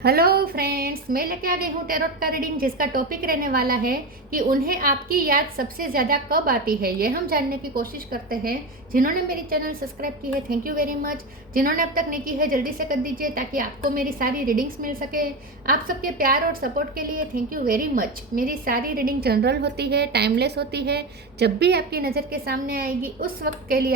Hello friends, मैं लेके आ गई हूँ टैरोट का रीडिंग, जिसका टॉपिक रहने वाला है कि उन्हें आपकी याद सबसे ज़्यादा कब आती है। ये हम जानने की कोशिश करते हैं। जिन्होंने मेरी चैनल सब्सक्राइब की है, थैंक यू वेरी मच। जिन्होंने अब तक नहीं की है, जल्दी से कर दीजिए ताकि आपको मेरी सारी रीडिंग्स मिल सके। आप सबके प्यार और सपोर्ट के लिए थैंक यू वेरी मच। मेरी सारी रीडिंग जनरल होती है, टाइमलेस होती है। जब भी आपकी नज़र के सामने आएगी उस वक्त के लिए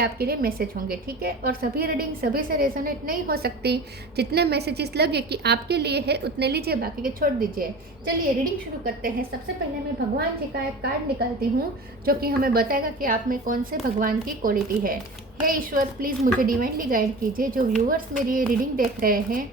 आपके लिए मैसेज होंगे, ठीक है। और सभी रीडिंग सभी से रेजोनेट नहीं हो सकती। जितने मैसेजेस लगे कि आपके लिए है उतने लीजिए, बाकी के छोड़ दीजिए। चलिए रीडिंग शुरू करते हैं। सबसे पहले मैं भगवान जी का एक कार्ड निकालती हूँ जो कि हमें बताएगा कि आप में कौन से भगवान की क्वालिटी है। हे ईश्वर, प्लीज़ मुझे डिवाइनली गाइड कीजिए। जो व्यूअर्स मेरी ये रीडिंग देख रहे हैं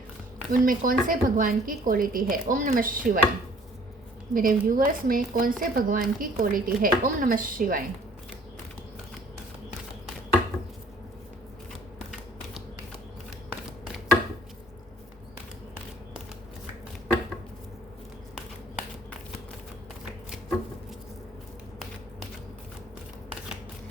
उनमें कौन से भगवान की क्वालिटी है। ओम नमः शिवाय। मेरे व्यूअर्स में कौन से भगवान की क्वालिटी है। ओम नमः शिवाय।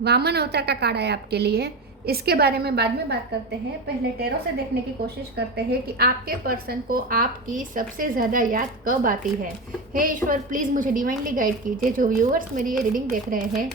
वामन अवतार का कार्ड है आपके लिए। इसके बारे में बाद में बात करते हैं। पहले टैरो से देखने की कोशिश करते हैं कि आपके पर्सन को आपकी सबसे ज़्यादा याद कब आती है। हे ईश्वर, प्लीज़ मुझे डिवाइनली गाइड कीजिए। जो व्यूअर्स मेरी ये रीडिंग देख रहे हैं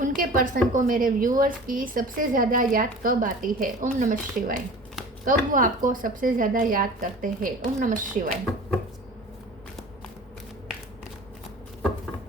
उनके पर्सन को मेरे व्यूअर्स की सबसे ज़्यादा याद कब आती है। ओम नमः शिवाय। कब वो आपको सबसे ज़्यादा याद करते हैं। ओम नमः शिवाय।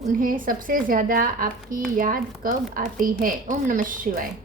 उन्हें सबसे ज़्यादा आपकी याद कब आती है। ओम नमः शिवाय।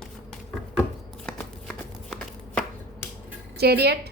Chariot,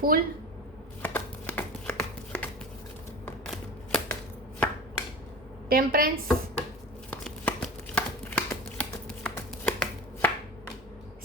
fool, temperance,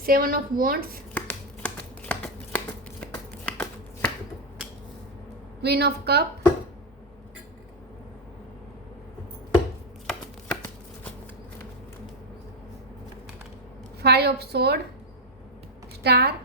seven of wands, queen of cup, five of sword, star,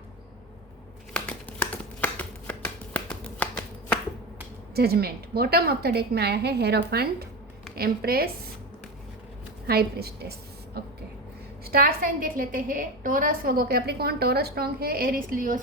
judgement. Bottom of the deck में आया है hierophant, empress, high priestess. Okay, star sign देख लेते हैं। टॉरस होगा कैप्रिकॉर्न, टॉरस स्ट्रॉन्ग है। एरिस, लियो,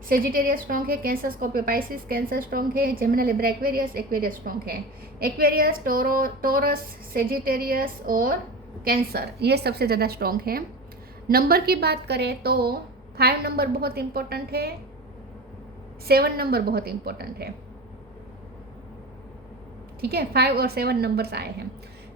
सेजिटेरियस स्ट्रॉन्ग है। Cancer, Scorpio, Pisces, Cancer strong है। जेमिनी, लिब्रा, एक्वेरियस स्ट्रॉन्ग है। एक्वेरियस, टॉरस, सेजिटेरियस और कैंसर ये सबसे ज़्यादा स्ट्रॉन्ग है। नंबर की बात करें तो 5 नंबर बहुत इंपॉर्टेंट है, 7 नंबर बहुत इंपॉर्टेंट है, ठीक है। 5 और 7 नंबर्स आए हैं।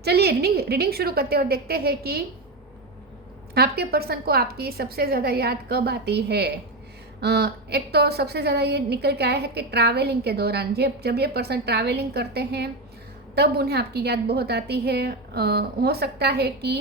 चलिए रीडिंग शुरू करते हैं और देखते हैं कि आपके पर्सन को आपकी सबसे ज़्यादा याद कब आती है। एक तो सबसे ज़्यादा ये निकल के आया है कि ट्रैवलिंग के दौरान, जब ये पर्सन ट्रैवलिंग करते हैं तब उन्हें आपकी याद बहुत आती है। हो सकता है कि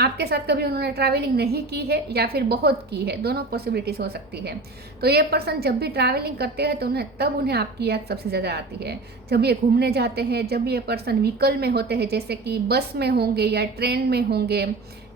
आपके साथ कभी उन्होंने ट्रैवलिंग नहीं की है या फिर बहुत की है, दोनों पॉसिबिलिटीज़ हो सकती है। तो ये पर्सन जब भी ट्रैवलिंग करते हैं तो उन्हें आपकी याद सबसे ज़्यादा आती है। जब ये घूमने जाते हैं, जब ये पर्सन व्हीकल में होते हैं, जैसे कि बस में होंगे या ट्रेन में होंगे,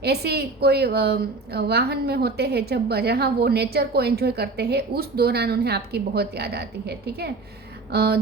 ऐसी कोई वाहन में होते हैं जहाँ वो नेचर को एंजॉय करते हैं, उस दौरान उन्हें आपकी बहुत याद आती है, ठीक है।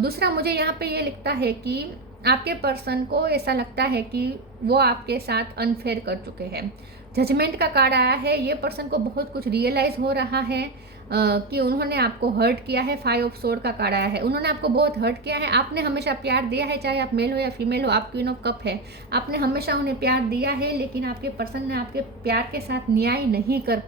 दूसरा मुझे यहाँ पे ये लिखता है कि आपके पर्सन को ऐसा लगता है कि वो आपके साथ अनफेयर कर चुके हैं। जजमेंट का कार्ड आया है। ये पर्सन को बहुत कुछ रियलाइज़ हो रहा है कि उन्होंने आपको हर्ट किया है। 5 ऑफ सोर्ड का कार्ड आया है। उन्होंने आपको बहुत हर्ट किया है। आपने हमेशा प्यार दिया है, चाहे आप मेल हो या फीमेल हो। आप क्वीन ऑफ कप है। आपने हमेशा उन्हें प्यार दिया है, लेकिन आपके पर्सन ने आपके प्यार के साथ न्याय नहीं कर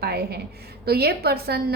पाए हैं। तो ये पर्सन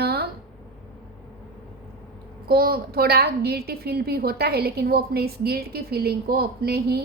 को थोड़ा गिल्टी फील भी होता है, लेकिन वो अपने इस गिल्ट की फीलिंग को अपने ही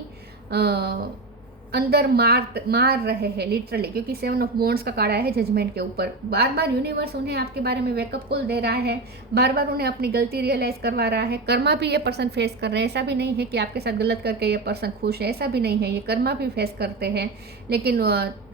अंदर मार रहे हैं लिटरली, क्योंकि 7 ऑफ वॉन्ड्स का कार्ड आया है जजमेंट के ऊपर। बार बार यूनिवर्स उन्हें आपके बारे में वेकअप कॉल दे रहा है, बार बार उन्हें अपनी गलती रियलाइज करवा रहा है। कर्मा भी ये पर्सन फेस कर रहे हैं। ऐसा भी नहीं है कि आपके साथ गलत करके ये पर्सन खुश है, ऐसा भी नहीं है। ये कर्मा भी फेस करते हैं, लेकिन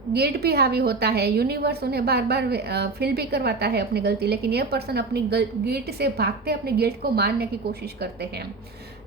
गिल्ट भी हावी होता है। यूनिवर्स उन्हें बार बार फील भी करवाता है अपनी गलती, लेकिन ये पर्सन अपनी गिल्ट से भागते अपनी गिल्ट को मारने की कोशिश करते हैं।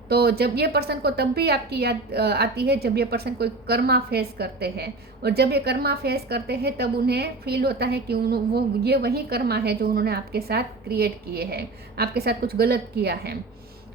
तो जब ये पर्सन को तब भी आपकी याद आती है जब ये पर्सन कोई कर्मा फेस करते हैं, और जब ये कर्मा फेस करते हैं तब उन्हें फील होता है कि वो ये वही कर्मा है जो उन्होंने आपके साथ क्रिएट किए हैं, आपके साथ कुछ गलत किया है।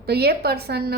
तो ये पर्सन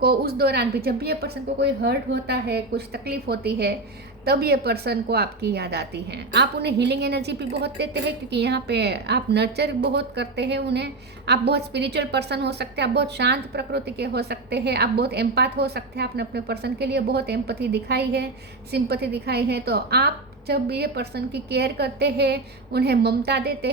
को उस दौरान भी जब भी ये पर्सन को कोई हर्ट होता है, कुछ तकलीफ होती है, तब ये पर्सन को आपकी याद आती है। आप उन्हें हीलिंग एनर्जी भी बहुत देते हैं, क्योंकि यहाँ पे आप नर्चर बहुत करते हैं उन्हें। आप बहुत स्पिरिचुअल पर्सन हो सकते हैं, आप बहुत शांत प्रकृति के हो सकते हैं, आप बहुत एम्पाथ हो सकते हैं, आपने अपने पर्सन के लिए बहुत एम्पैथी दिखाई है, सिंपैथी दिखाई है। तो आप जब ये पर्सन की केयर करते हैं, उन्हें ममता देते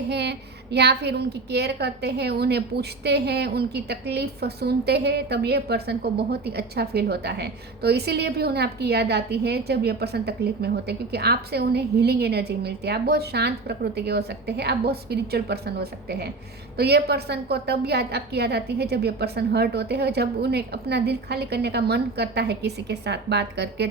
हैं या फिर उनकी केयर करते हैं, उन्हें पूछते हैं, उनकी तकलीफ़ सुनते हैं, तब ये पर्सन को बहुत ही अच्छा फील होता है। तो इसीलिए भी उन्हें आपकी याद आती है जब ये पर्सन तकलीफ में होते हैं, क्योंकि आपसे उन्हें हीलिंग एनर्जी मिलती है। आप बहुत शांत प्रकृति के हो सकते हैं, आप बहुत स्पिरिचुअल पर्सन हो सकते हैं। तो ये पर्सन को तब आपकी याद आती है जब ये पर्सन हर्ट होते हैं, जब उन्हें अपना दिल खाली करने का मन करता है किसी के साथ बात करके,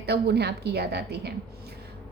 तब उन्हें आपकी याद आती है।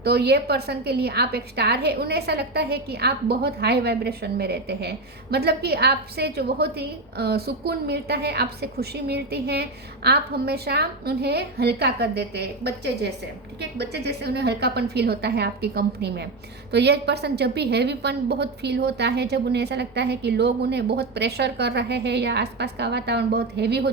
तो ये पर्सन के लिए आप एक स्टार है। उन्हें ऐसा लगता है कि आप बहुत हाई वाइब्रेशन में रहते हैं, मतलब कि आपसे जो बहुत ही सुकून मिलता है, आपसे खुशी मिलती है। आप हमेशा उन्हें हल्का कर देते हैं, बच्चे जैसे, ठीक है, बच्चे जैसे उन्हें हल्कापन फील होता है आपकी कंपनी में। तो ये पर्सन जब भी हैवीपन बहुत फील होता है, जब उन्हें ऐसा लगता है कि लोग उन्हें बहुत प्रेशर कर रहे हैं या आसपास का वातावरण बहुत हैवी हो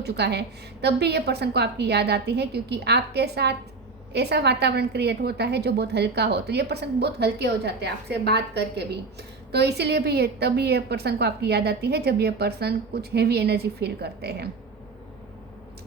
चुका है, तब भी ये पर्सन को आपकी याद आती है, क्योंकि आपके साथ ऐसा वातावरण क्रिएट होता है जो बहुत हल्का हो। तो ये पर्सन बहुत हल्के हो जाते हैं आपसे बात करके भी। तो इसीलिए भी तभी ये पर्सन को आपकी याद आती है जब ये पर्सन कुछ हेवी एनर्जी फील करते हैं।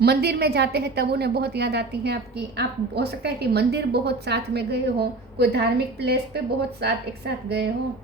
मंदिर में जाते हैं तब उन्हें बहुत याद आती है आपकी। आप हो सकता है कि मंदिर बहुत साथ में गए हो, कोई धार्मिक प्लेस पे बहुत एक साथ गए हो।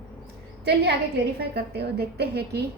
चलिए आगे क्लेरिफाई करते हो, देखते हैं कि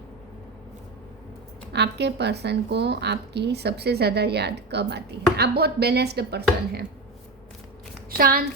आपके पर्सन को आपकी सबसे ज़्यादा याद कब आती है। आप बहुत बैलेंस्ड पर्सन हैं, शांत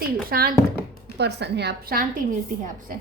पर्सन है आप, शांति मिलती है आपसे।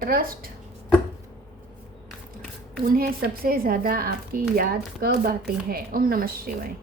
ट्रस्ट, उन्हें सबसे ज्यादा आपकी याद कब आती है? ओम नमः शिवाय।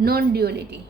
Non duality,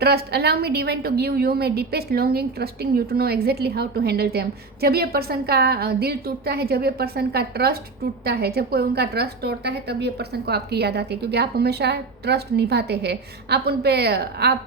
trust, allow me divine to give you my deepest longing, trusting you to know exactly how to handle them. जब ये पर्सन का दिल टूटता है, जब ये पर्सन का ट्रस्ट टूटता है, जब कोई उनका ट्रस्ट तोड़ता है, तब ये पर्सन को आपकी याद आती है, क्योंकि आप हमेशा ट्रस्ट निभाते हैं। आप उन पे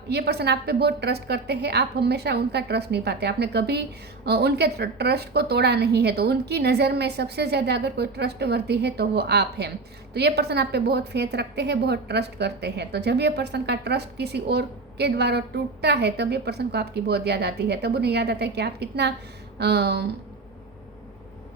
ये पर्सन आप पे बहुत ट्रस्ट करते हैं, आप हमेशा उनका ट्रस्ट निभाते हैं। आपने कभी उनके ट्रस्ट को तोड़ा नहीं है। तो उनकी नज़र में सबसे ज़्यादा अगर कोई ट्रस्ट वर्दी है तो वो आप हैं। तो ये पर्सन आप पे बहुत फेथ रखते हैं, बहुत ट्रस्ट करते हैं। तो जब ये पर्सन का ट्रस्ट किसी और के द्वारा टूटता है, तब ये पर्सन को आपकी बहुत याद आती है। तब उन्हें याद आता है कि आप कितना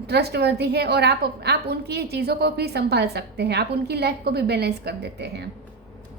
ट्रस्टवर्दी है, और आप उनकी चीज़ों को भी संभाल सकते हैं, आप उनकी लाइफ को भी बैलेंस कर देते हैं,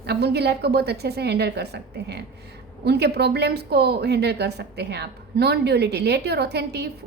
आप उनकी लाइफ को बहुत अच्छे से हैंडल कर सकते हैं, उनके प्रॉब्लम्स को हैंडल कर सकते हैं आप। Non duality, let your authentic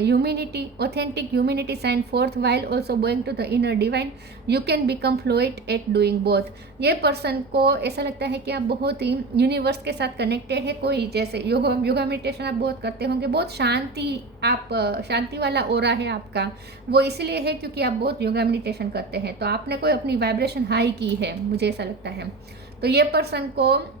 humanity shine forth while also going to the inner divine, you can become fluid at doing both. ये पर्सन को ऐसा लगता है कि आप बहुत ही यूनिवर्स के साथ कनेक्टेड है। कोई जैसे योगा मेडिटेशन आप बहुत करते होंगे, बहुत शांति वाला ओरा है आपका। वो इसलिए है क्योंकि आप बहुत योगा मेडिटेशन करते हैं, तो आपने कोई अपनी वाइब्रेशन हाई की है, मुझे ऐसा लगता है। तो ये पर्सन को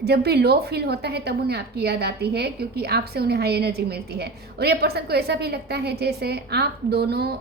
जब भी लो फील होता है तब उन्हें आपकी याद आती है, क्योंकि आपसे उन्हें हाई एनर्जी मिलती है। और ये पर्सन को ऐसा भी लगता है जैसे आप दोनों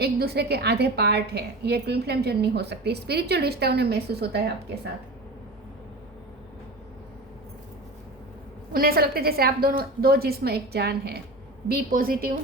एक दूसरे के आधे पार्ट है। ये ट्विन फ्लेम जर्नी हो सकती है, स्पिरिचुअल रिश्ता उन्हें महसूस होता है आपके साथ। उन्हें ऐसा लगता है जैसे आप दोनों दो जिस्म एक जान है। Be positive,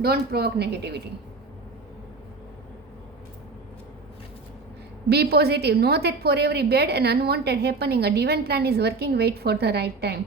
don't provoke negativity. Be positive. Know that for every bad and unwanted happening, a divine plan is working. Wait for the right time.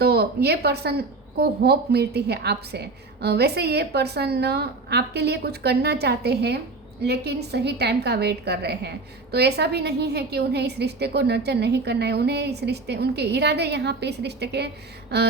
तो ये पर्सन को होप मिलती है आपसे। वैसे ये पर्सन आपके लिए कुछ करना चाहते हैं, लेकिन सही टाइम का वेट कर रहे हैं। तो ऐसा भी नहीं है कि उन्हें इस रिश्ते को नर्चर नहीं करना है। उन्हें इस रिश्ते, उनके इरादे यहाँ पे इस रिश्ते के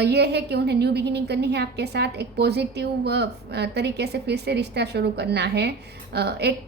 ये है कि उन्हें न्यू बिगिनिंग करनी है आपके साथ, एक पॉजिटिव तरीके से फिर से रिश्ता शुरू करना है, एक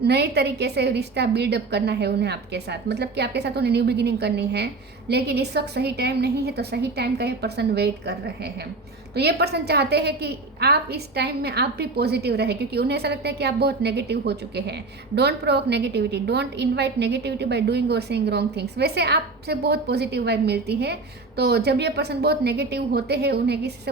नए तरीके से रिश्ता बिल्डअप करना है उन्हें आपके साथ, मतलब कि आपके साथ उन्हें न्यू बिगिनिंग करनी है, लेकिन इस वक्त सही टाइम नहीं है, तो सही टाइम का ये पर्सन वेट कर रहे हैं। तो ये पर्सन चाहते हैं कि आप इस टाइम में आप भी पॉजिटिव रहे, क्योंकि उन्हें ऐसा लगता है कि आप बहुत नेगेटिव हो चुके हैं। Don't provoke negativity, don't invite negativity by doing और सेइंग रॉन्ग थिंग्स। वैसे आपसे बहुत पॉजिटिव वाइब मिलती है, तो जब ये पर्सन बहुत नेगेटिव होते हैं, उन्हें किसी से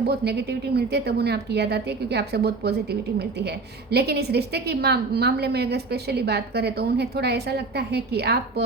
बहुत नेगेटिविटी मिलती है, तब उन्हें आपकी याद आती है, क्योंकि आपसे बहुत पॉजिटिविटी मिलती है। लेकिन इस रिश्ते की मामले में अगर स्पेशली बात करें, तो उन्हें थोड़ा ऐसा लगता है कि आप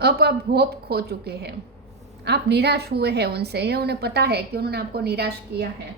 अब होप खो चुके हैं, आप निराश हुए हैं उनसे। ये उन्हें पता है कि उन्होंने आपको निराश किया है।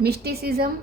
Mysticism,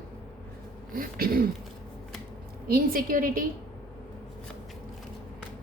insecurity,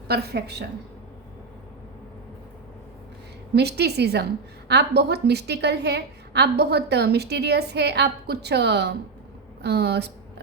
perfection. मिस्टिसिज्म, आप बहुत मिस्टिकल है, आप बहुत मिस्टीरियस है, आप कुछ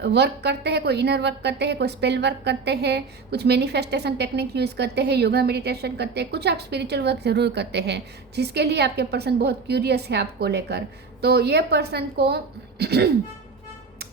वर्क करते हैं, कोई इनर वर्क करते हैं, कोई स्पेल वर्क करते हैं, कुछ मैनिफेस्टेशन टेक्निक यूज़ करते हैं, योगा मेडिटेशन करते हैं, कुछ आप स्पिरिचुअल वर्क ज़रूर करते हैं, जिसके लिए आपके पर्सन बहुत क्यूरियस है आपको लेकर। तो ये पर्सन को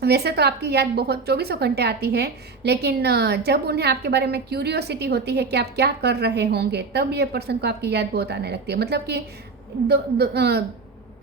वैसे तो आपकी याद बहुत 24 घंटे आती है, लेकिन जब उन्हें आपके बारे में क्यूरियोसिटी होती है कि आप क्या कर रहे होंगे, तब ये पर्सन को आपकी याद बहुत आने लगती है। मतलब कि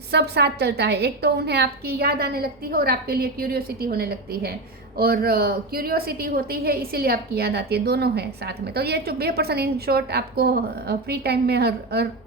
सब साथ चलता है, एक तो उन्हें आपकी याद आने लगती है और आपके लिए क्यूरियोसिटी होने लगती है, और क्यूरियोसिटी होती है इसीलिए आपकी याद आती है, दोनों है साथ में। तो ये जो पर्सन इन शॉर्ट आपको फ्री टाइम में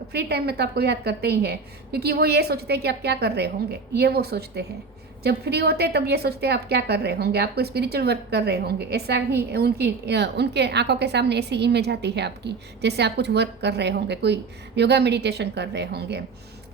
फ्री टाइम में तो आपको याद करते ही है, क्योंकि वो ये सोचते हैं कि आप क्या कर रहे होंगे, ये वो सोचते हैं। जब फ्री होते हैं तब ये सोचते हैं आप क्या कर रहे होंगे, आपको स्पिरिचुअल वर्क कर रहे होंगे, ऐसा ही उनके आंखों के सामने ऐसी इमेज आती है आपकी, जैसे आप कुछ वर्क कर रहे होंगे, कोई योगा मेडिटेशन कर रहे होंगे।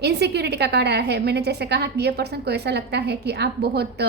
इनसिक्योरिटी का कार्ड आया है। मैंने जैसे कहा कि ये पर्सन को ऐसा लगता है कि आप बहुत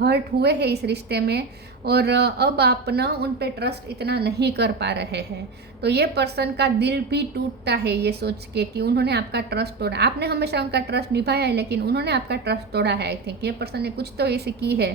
हर्ट हुए हैं इस रिश्ते में, और अब आप ना उन पे ट्रस्ट इतना नहीं कर पा रहे हैं। तो ये पर्सन का दिल भी टूटता है ये सोच के कि उन्होंने आपका ट्रस्ट तोड़ा। आपने हमेशा उनका ट्रस्ट निभाया है, लेकिन उन्होंने आपका ट्रस्ट तोड़ा है। आई थिंक ये पर्सन ने कुछ तो ऐसी की है,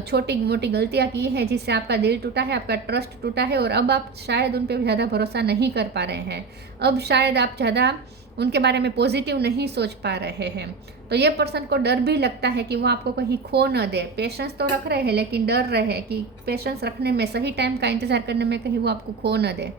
छोटी मोटी गलतियाँ की है, जिससे आपका दिल टूटा है, आपका ट्रस्ट टूटा है, और अब आप शायद उन पर ज़्यादा भरोसा नहीं कर पा रहे हैं। अब शायद आप ज़्यादा उनके बारे में पॉजिटिव नहीं सोच पा रहे हैं। तो ये पर्सन को डर भी लगता है कि वो आपको कहीं खो न दे। पेशेंस तो रख रहे हैं, लेकिन डर रहे हैं कि पेशेंस रखने में, सही टाइम का इंतज़ार करने में कहीं वो आपको खो न दे।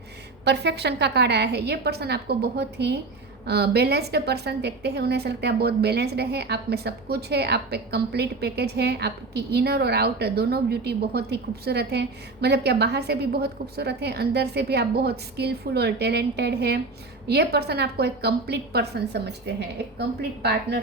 परफेक्शन का कार्ड आया है। ये पर्सन आपको बहुत ही बैलेंस्ड पर्सन देखते हैं, उन्हें ऐसा लगता है आप बहुत बैलेंस्ड है, आप में सब कुछ है, आप एक कंप्लीट पैकेज है, आपकी इनर और आउटर दोनों ब्यूटी बहुत ही खूबसूरत है। मतलब कि आप बाहर से भी बहुत खूबसूरत है, अंदर से भी आप बहुत स्किलफुल और टैलेंटेड है। ये पर्सन आपको एक कंप्लीट पर्सन समझते हैं, एक कंप्लीट पार्टनर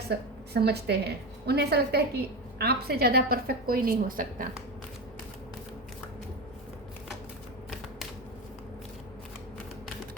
समझते हैं। उन्हें ऐसा लगता है कि आपसे ज़्यादा परफेक्ट कोई नहीं हो सकता।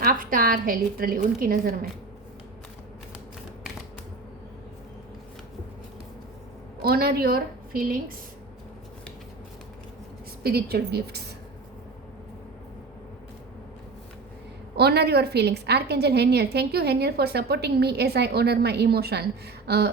आप स्टार है लिटरली उनकी नज़र में। Honour your feelings, spiritual gifts. Honour your feelings, archangel Haniel, thank you Haniel for supporting me as I honour my emotion.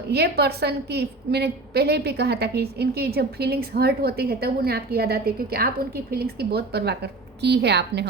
ये पर्सन की मैंने पहले भी कहा था कि इनकी जब फीलिंग्स हर्ट होती है तब उन्हें आपकी याद आती है, क्योंकि आप उनकी फीलिंग्स की बहुत परवाह की है। आपने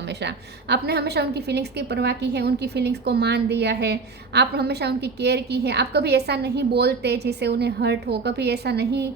हमेशा उनकी फीलिंग्स की परवाह की है, उनकी फीलिंग्स को मान दिया है, आप हमेशा उनकी केयर की है। आप कभी ऐसा नहीं बोलते जिससे उन्हें हर्ट हो, कभी ऐसा नहीं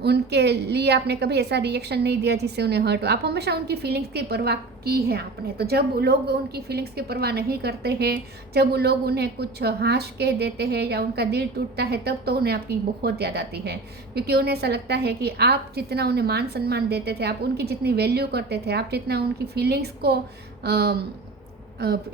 उनके लिए आपने कभी ऐसा रिएक्शन नहीं दिया जिससे उन्हें हर्ट हो। आप हमेशा उनकी फीलिंग्स की परवाह की है आपने। तो जब लोग उनकी फीलिंग्स की परवाह नहीं करते हैं, जब वो लोग उन्हें कुछ हाश कह देते हैं या उनका दिल टूटता है, तब तो उन्हें आपकी बहुत याद आती है, क्योंकि उन्हें ऐसा लगता है कि आप जितना उन्हें मान सम्मान देते थे, आप उनकी जितनी वैल्यू करते थे, आप जितना उनकी फीलिंग्स को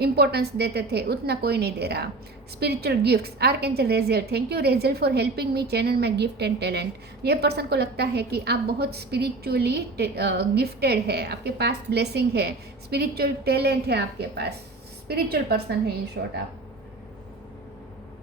इम्पोर्टेंस देते थे, उतना कोई नहीं दे रहा। Spiritual gifts, archangel Raziel, thank you Raziel for helping me channel my gift and talent. ये पर्सन को लगता है कि आप बहुत स्पिरिचुअली गिफ्टेड है, आपके पास ब्लेसिंग है, स्पिरिचुअल टैलेंट है आपके पास, स्पिरिचुअल पर्सन है इन शॉर्ट।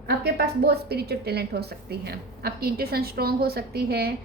आपके पास बहुत स्पिरिचुअल टैलेंट हो सकती है, आपकी इंट्यूशन स्ट्रॉन्ग हो सकती है,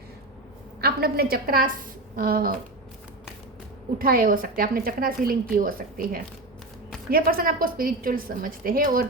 आपने अपने चक्रास उठाए हो सकते हैं, आपने चक्रास हीलिंग की हो सकती है। यह पर्सन आपको स्पिरिचुअल समझते हैं और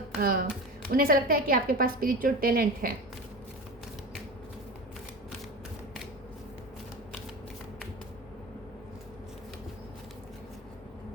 उन्हें ऐसा लगता है कि आपके पास स्पिरिचुअल टैलेंट है।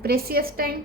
Precious time,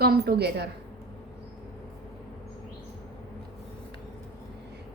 come together.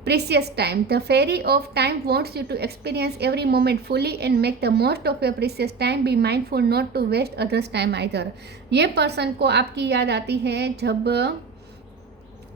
Precious time. The fairy of time wants you to experience every moment fully and make the most of your precious time. Be mindful not to waste others' time either. ये person को आपकी याद आती है जब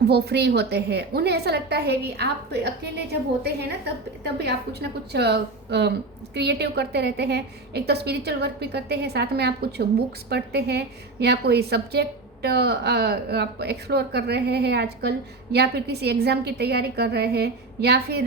वो free होते हैं। उन्हें ऐसा लगता है कि आप अकेले जब होते हैं ना तब भी आप कुछ ना कुछ क्रिएटिव करते रहते हैं। एक तो स्पिरिचुअल वर्क भी करते हैं, साथ में आप कुछ बुक्स पढ़ते हैं या कोई सब्जेक्ट आप एक्सप्लोर कर रहे हैं आजकल, या फिर किसी एग्ज़ाम की तैयारी कर रहे हैं, या फिर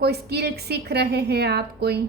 कोई स्किल सीख रहे हैं आप कोई,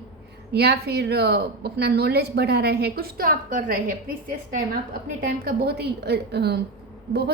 या फिर अपना नॉलेज बढ़ा रहे हैं, कुछ तो आप कर रहे हैं। प्रीशियस टाइम, आप अपने टाइम का बहुत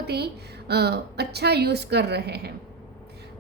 ही अच्छा यूज़ कर रहे हैं,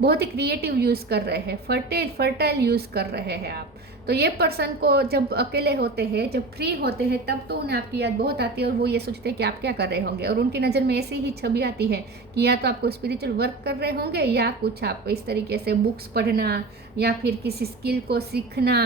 बहुत ही क्रिएटिव यूज़ कर रहे हैं, फर्टाइल यूज़ कर रहे हैं आप। तो ये पर्सन को जब अकेले होते हैं, जब फ्री होते हैं, तब तो उन्हें आपकी याद बहुत आती है और वो ये सोचते हैं कि आप क्या कर रहे होंगे, और उनकी नज़र में ऐसी ही छवि आती है कि या तो आपको स्पिरिचुअल वर्क कर रहे होंगे या कुछ आप इस तरीके से बुक्स पढ़ना या फिर किसी स्किल को सीखना।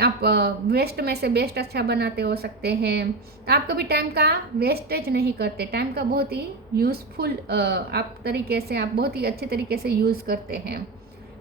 आप वेस्ट में से बेस्ट अच्छा बनाते हो सकते हैं। आप कभी टाइम का वेस्टेज नहीं करते, टाइम का बहुत ही यूज़फुल आप तरीके से, आप बहुत ही अच्छे तरीके से यूज़ करते हैं,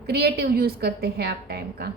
क्रिएटिव यूज़ करते हैं आप टाइम का।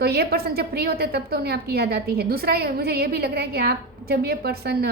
तो ये पर्सन जब फ्री होते हैं तब तो उन्हें आपकी याद आती है। दूसरा मुझे ये भी लग रहा है कि आप जब ये पर्सन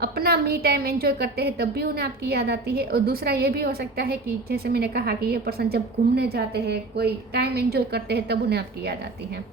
अपना मी टाइम एंजॉय करते हैं तब भी उन्हें आपकी याद आती है। और दूसरा ये भी हो सकता है कि जैसे मैंने कहा कि ये पर्सन जब घूमने जाते हैं, कोई टाइम एंजॉय करते हैं, तब उन्हें आपकी याद आती है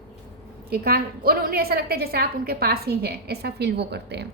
कि और उन्हें ऐसा लगता है जैसे आप उनके पास ही हैं, ऐसा फील वो करते हैं।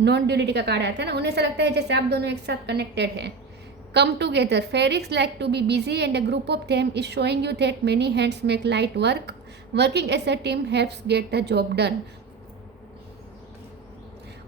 नॉन ड्यूलिटी का कार्ड आया था ना, उन्हें ऐसा लगता है जैसे आप दोनों एक साथ कनेक्टेड हैं। Come together. Fairies like to be busy and a group of them is showing you that many hands make light work. Working as a team helps get the job done.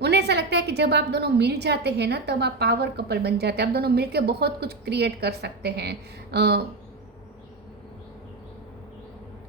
उन्हें ऐसा लगता है कि जब आप दोनों मिल जाते हैं ना तब आप पावर कपल बन जाते हैं। आप दोनों मिलकर बहुत कुछ क्रिएट कर सकते हैं।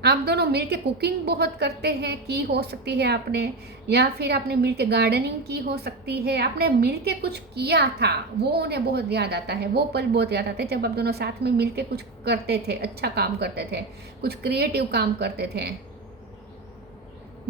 आप दोनों मिलके कुकिंग बहुत करते हैं, की हो सकती है आपने, या फिर आपने मिलके गार्डनिंग की हो सकती है, आपने मिलके कुछ किया था, वो उन्हें बहुत याद आता है। वो पल बहुत याद आते हैं जब आप दोनों साथ में मिलके कुछ करते थे, अच्छा काम करते थे, कुछ क्रिएटिव काम करते थे।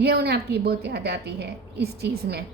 ये उन्हें आपकी बहुत याद आती है इस चीज़ में।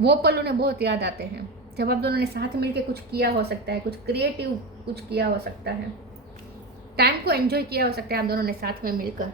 वो पल उन्हें बहुत याद आते हैं जब आप दोनों ने साथ मिलके कुछ किया हो सकता है, कुछ क्रिएटिव कुछ किया हो सकता है, टाइम को एंजॉय किया हो सकता है आप दोनों ने साथ में मिलकर।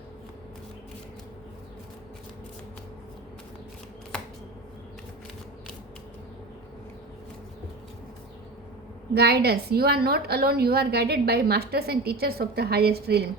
Guidance, you are not alone, you are guided by masters and teachers of the highest realm.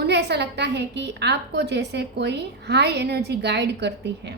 उन्हें ऐसा लगता है कि आपको जैसे कोई हाई एनर्जी गाइड करती है,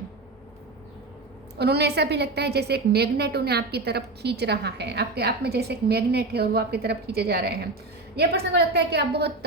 और उन्हें ऐसा भी लगता है जैसे एक मैग्नेट उन्हें आपकी तरफ खींच रहा है। आपके आप में जैसे एक मैग्नेट है और वो आपकी तरफ खींचे जा रहे हैं। यह पर्सन को लगता है कि आप बहुत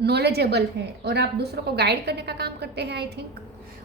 नॉलेजेबल हैं और आप दूसरों को गाइड करने का काम करते हैं आई थिंक,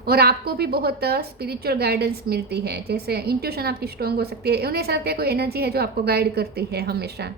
और आपको भी बहुत स्पिरिचुअल गाइडेंस मिलती है, जैसे इंट्यूशन आपकी स्ट्रॉन्ग हो सकती है। उन्हें ऐसा लगता है कोई एनर्जी है जो आपको गाइड करती है हमेशा।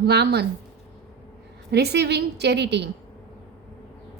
वामन, रिसीविंग चैरिटी,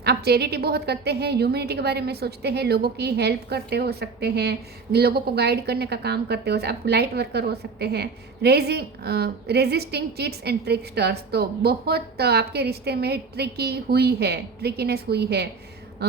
आप चैरिटी बहुत करते हैं, ह्यूमैनिटी के बारे में सोचते हैं, लोगों की हेल्प करते हो सकते हैं, लोगों को गाइड करने का काम करते हो, आप लाइट वर्कर हो सकते हैं। रेजिस्टिंग चीट्स एंड ट्रिकस्टर्स, तो बहुत आपके रिश्ते में ट्रिकीनेस हुई है।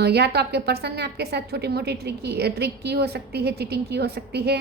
या तो आपके पर्सन ने आपके साथ छोटी मोटी ट्रिक की हो सकती है, चीटिंग की हो सकती है,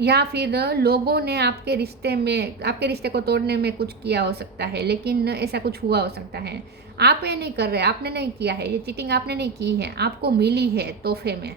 या फिर लोगों ने आपके रिश्ते को तोड़ने में कुछ किया हो सकता है, लेकिन ऐसा कुछ हुआ हो सकता है। आप ये नहीं कर रहे, आपने नहीं किया है, ये चीटिंग आपने नहीं की है, आपको मिली है तोहफे में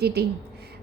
cheating.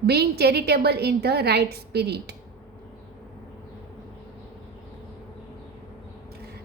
Being charitable in the right spirit,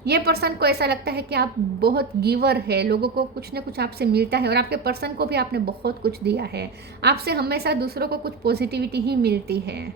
ये पर्सन को ऐसा लगता है कि आप बहुत गिवर है, लोगों को कुछ ना कुछ आपसे मिलता है और आपके पर्सन को भी आपने बहुत कुछ दिया है। आपसे हमेशा दूसरों को कुछ पॉजिटिविटी ही मिलती है,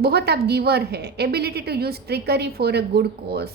बहुत आप गिवर है। Ability to use trickery for a good cause,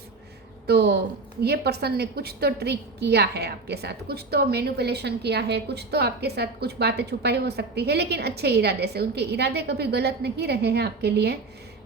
तो ये पर्सन ने कुछ तो ट्रिक किया है आपके साथ, कुछ तो मैनिपुलेशन किया है, कुछ तो आपके साथ कुछ बातें छुपाई हो सकती है, लेकिन अच्छे इरादे से। उनके इरादे कभी गलत नहीं रहे हैं आपके लिए,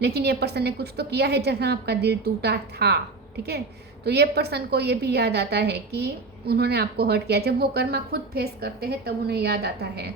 लेकिन ये पर्सन ने कुछ तो किया है जहाँ आपका दिल टूटा था, ठीक है। तो ये पर्सन को ये भी याद आता है कि उन्होंने आपको हर्ट किया। जब वो कर्मा खुद फेस करते हैं तब उन्हें याद आता है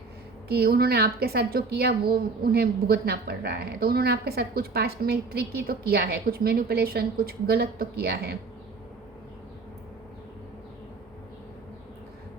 कि उन्होंने आपके साथ जो किया वो उन्हें भुगतना पड़ रहा है। तो उन्होंने आपके साथ कुछ पास्ट में ट्रिकी तो किया है, कुछ मैनिपुलेशन, कुछ गलत तो किया है।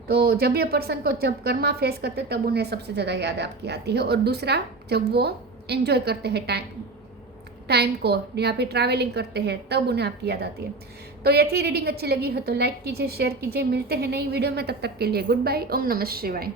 तो जब ये पर्सन को जब कर्मा फेस करते हैं तब उन्हें सबसे ज़्यादा याद आपकी आती है। और दूसरा, जब वो एंजॉय करते हैं टाइम को या फिर ट्रैवलिंग करते हैं तब उन्हें आपकी याद आती है। तो ये थी रीडिंग। अच्छी लगी हो तो लाइक कीजिए, शेयर कीजिए। मिलते हैं नई वीडियो में, तब तक के लिए गुड बाय। ओम नमः शिवाय।